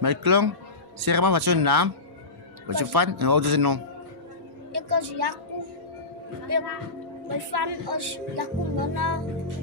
Malklong, zeg maar, wat is je naam? Wat is je fan en hoe oud is je nu? Ik was Jacob. Mijn fan was Jacob Mana.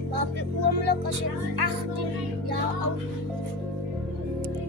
Maar op dit ogenblik was ik 18 jaar oud.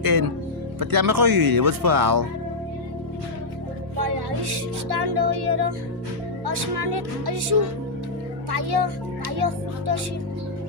En vertel me gewoon jullie, wat is het verhaal? Bij huis staan door hier. Als maar niet zo kayak goed als je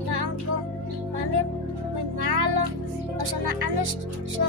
naar aankomt. Maar niet met malen. Als er naar anders zo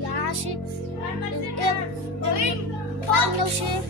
ja zit. Ik kan nou zien.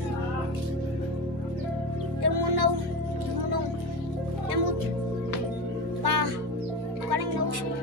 Ik moet maar kan ik nou zien.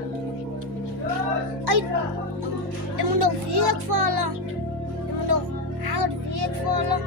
Ik moet nog werk vallen. Ik moet nog hard werk vallen.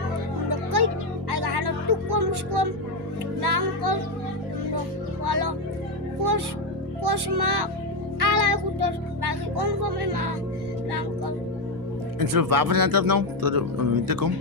Dan kijk, ik ga naar de toekomst komen. Dan kan ik nog vallen. Koos maar allerlei goed. Dat ik om van mijn ma. Dan kan. En zullen we wapen aan het nou, tot de winter komt?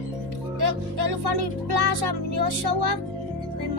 Ik van die plaats aan meneer Soa. Mijn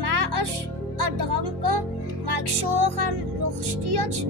ma is dronken, maar ik zorg nog steeds.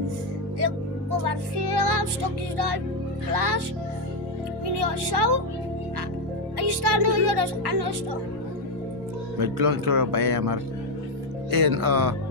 Ik kom aan 4 stokjes daar in plaats. Meneer Soa. En je staat nu hier, dat is anders toch? Malklong, ik hoor bij je, maar. En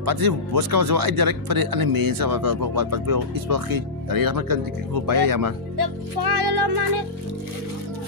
wat is je boodschap zo uitdirect van de mensen wat wil iets wil geven? Ja, ik wil bij je, maar. Ik vraag jullie maar niet.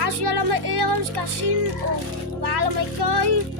Als jullie me ergens kan zien of waar mij krijgen,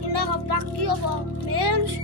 in een bakje of een mens,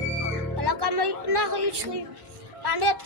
dan kan mij nog iets zien. Maar net,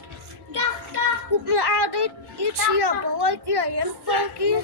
hoeft me altijd iets hier, broodje, een volkje.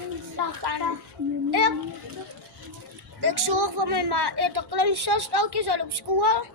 Ik zorg voor mij maar eet een klein 6 stukjes op school,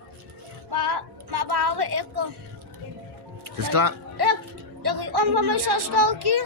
maar behalve ik. Is klaar? Ik ga om van mijn 6 stukjes.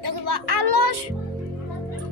Ik ga alles.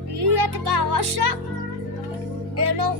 Hier heb ik een raszak. En nog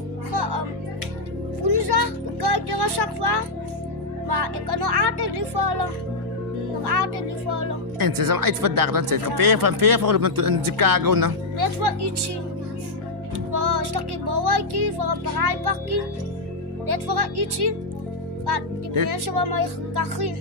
woensdag kan ik de raszak van. Maar ik kan nog altijd niet vallen. En ze zijn uit vandaag, dan zit je van ver in Chicago. Net voor ietsje. Voor een stukje bouwtje, voor een parijpakje. Net voor een ietsje. Maar die mensen waar mij kan gaan.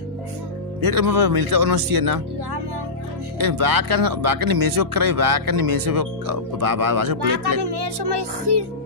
Dit is mijn familie ondersteunen. Ja, man. En waar kan die mensen ook krijgen? Waar kan die mensen ook waar ze Waar kan die mensen mij gaan?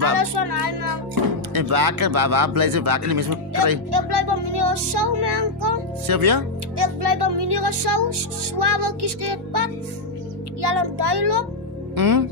Alles van hij, man. En waar blijven ze? Waar kan die mensen ook krijgen? Ik blijf bij meneer Zo, man. Sylvia? Ik blijf bij meneer Zo. Zwaar wel kies dit pad. Ja, dan duidelijk.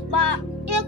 Maar ik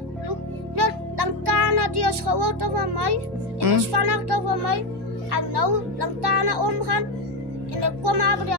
de lantana die is groter van mij. Die is van achter van mij. En nou lantana omgaan. En ik kom over de